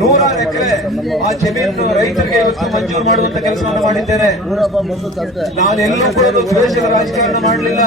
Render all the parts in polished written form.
ನೂರಾರು ಎಕರೆ ಆ ಜಮೀನು ರೈತರಿಗೆ ಮಂಜೂರು ಮಾಡುವಂತ ಕೆಲಸವನ್ನು ಮಾಡಿದ್ದೇನೆ. ನಾನು ಎಲ್ಲೂ ಕೂಡ ದ್ವೇಷದ ರಾಜಕಾರಣ ಮಾಡಲಿಲ್ಲ.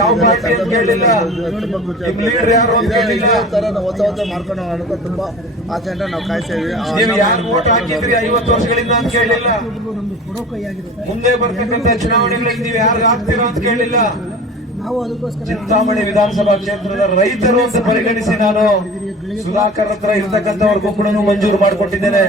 ಯಾವ ಪಾರ್ಟಿ ಅಂತ ಕೇಳಲಿಲ್ಲ, ಲೀಡರ್ ಯಾರು ಅಂತ ಕೇಳಲಿಲ್ಲ. ಮಾಡ್ಕೊಂಡು ತುಂಬಾ ಆಚೆಯಿಂದ ನಾವು ಕಾಯ್ತೇವೆ. ನೀವು ಯಾರು ವೋಟ್ ಹಾಕಿದ್ರಿ 50 ವರ್ಷಗಳಿಂದ ಅಂತ ಕೇಳಲಿಲ್ಲ. ಮುಂದೆ ಬರ್ತಕ್ಕಂಥ ಚುನಾವಣೆಗಳಿಗೆ ನೀವು ಯಾರು ಹಾಕ್ತೀರಾ ಅಂತ ಕೇಳಲಿಲ್ಲ. ಚಿಂತಾಮಣಿ ವಿಧಾನಸಭಾ ಕ್ಷೇತ್ರದ ರೈತರು ಅಂತ ಪರಿಗಣಿಸಿ ನಾನು ಸುಧಾಕರ್ ಹತ್ರ ಇರ್ತಕ್ಕಂಥವ್ರಿಗೂ ಕೂಡ ಮಂಜೂರು ಮಾಡಿಕೊಟ್ಟಿದ್ದೇನೆ.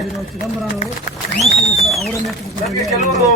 ನನಗೆ ಕೆಲವರು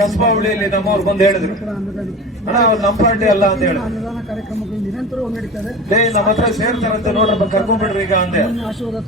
ಕಸ್ಬಾ ಹುಳಿಯಲ್ಲಿ ನಮ್ಮವ್ರು ಬಂದು ಹೇಳಿದ್ರು, ಅಣ್ಣ ಅವ್ರು ನಮ್ಮ ಪಾರ್ಟಿ ಅಲ್ಲ ಅಂತ ಹೇಳಿ, ನಮ್ಮ ಹತ್ರ ಸೇರ್ತಾರಂತೆ ನೋಡ್ರಪ್ಪ ಕರ್ಕೊಂಡ್ಬಿಡ್ರಿ ಈಗ ಅಂದೆ.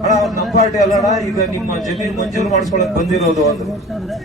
ಅಣ್ಣ ಅವ್ರು ನಮ್ಮ ಪಾರ್ಟಿ ಅಲ್ಲಣ್ಣ, ಈಗ ನಿಮ್ಮ ಜಮೀನು ಮಂಜೂರು ಮಾಡಿಸ್ಕೊಳಕ್ ಬಂದಿರೋದು ಅಂದ್ರು.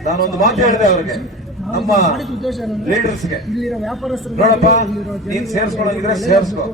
ನಾನೊಂದು ಮಾತು ಹೇಳಿದೆ ಅವ್ರಿಗೆ, ನಮ್ಮ ಲೀಡರ್ಸ್ಗೆ, ನೋಡಪ್ಪ ನೀನ್ ಸೇರ್ಸ್ಕೊಳಂಗಿದ್ರೆ ಸೇರ್ಸ್ಕೊ,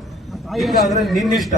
ಇಲ್ಲ ಅಂದ್ರೆ ನಿನ್ನಿಷ್ಟ,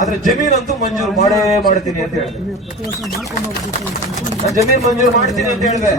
ಆದ್ರೆ ಜಮೀನಂತೂ ಮಂಜೂರು ಮಾಡೇ ಮಾಡ್ತೀನಿ ಅಂತ ಹೇಳಿದೆ. ಜಮೀನ್ ಮಂಜೂರು ಮಾಡ್ತೀನಿ ಅಂತ ಹೇಳಿದೆ.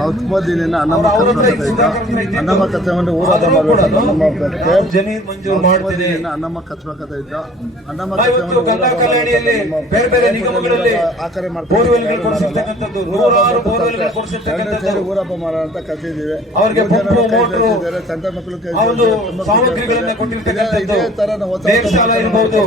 ಜಮೀನ್ ಮಂಜೂರು ಮಾಡ್ತೀನಿ. ಇವತ್ತು ಗಂಗಾ ಕಲ್ಯಾಣಿಯಲ್ಲಿ ಬೇರೆ ಬೇರೆ ನಿಗಮಗಳಲ್ಲಿ ಬೋರ್ವೆಲ್ಗಳು ಕೊಡಿಸಿರ್ತಕ್ಕಂಥದ್ದು, ನೂರಾರು ಬೋರ್ವೆಲ್ಗಳು ಕೊಡಿಸಿರ್ತಕ್ಕಂಥದ್ದು, ಅವ್ರಿಗೆ ಪಂಪು ಮೋಟ್ರು ಒಂದು ಸಾಮಗ್ರಿಗಳನ್ನ ಕೊಟ್ಟಿರ್ತಕ್ಕಂಥದ್ದು, ದೇವಶಾಲ ಇರಬಹುದು,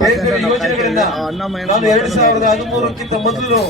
ಬೇರೆ ಬೇರೆ ಯೋಜನೆಗಳನ್ನ. ನಾನು 2013ಕ್ಕಿಂತ ಮೊದಲು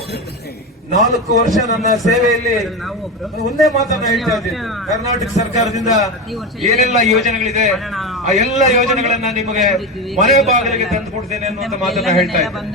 4 ವರ್ಷ ನನ್ನ ಸೇವೆಯಲ್ಲಿ ಒಂದೇ ಮಾತನ್ನ ಹೇಳ್ತಾ ಇದ್ದೀನಿ, ಕರ್ನಾಟಕ ಸರ್ಕಾರದಿಂದ ಏನೆಲ್ಲ ಯೋಜನೆಗಳಿದೆ ಆ ಎಲ್ಲ ಯೋಜನೆಗಳನ್ನ ನಿಮಗೆ ಮನೆ ಬಾಗಿಲಿಗೆ ತಂದು ಕೊಡ್ತೇನೆ ಅನ್ನುವಂತ ಮಾತನ್ನ ಹೇಳ್ತಾ ಇದ್ದೀನಿ.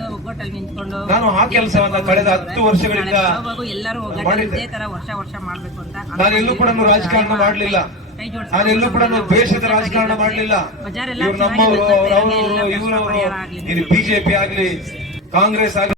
ನಾನು ಆ ಕೆಲಸವನ್ನ ಕಳೆದ 10 ವರ್ಷಗಳಿಂದ ಮಾಡಿದ್ದೆ. ನಾನೆಲ್ಲೂ ಕೂಡ ರಾಜಕಾರಣ ಮಾಡಲಿಲ್ಲ, ನಾನೆಲ್ಲೂ ಕೂಡ ದ್ವೇಷದ ರಾಜಕಾರಣ ಮಾಡಲಿಲ್ಲ. ಇವ್ರು ನಮ್ಮವರು, ಅವರವರು, ಇವರವರು, ಇದು ಬಿಜೆಪಿ ಆಗ್ಲಿ ಕಾಂಗ್ರೆಸ್ ಆಗ್ಲಿ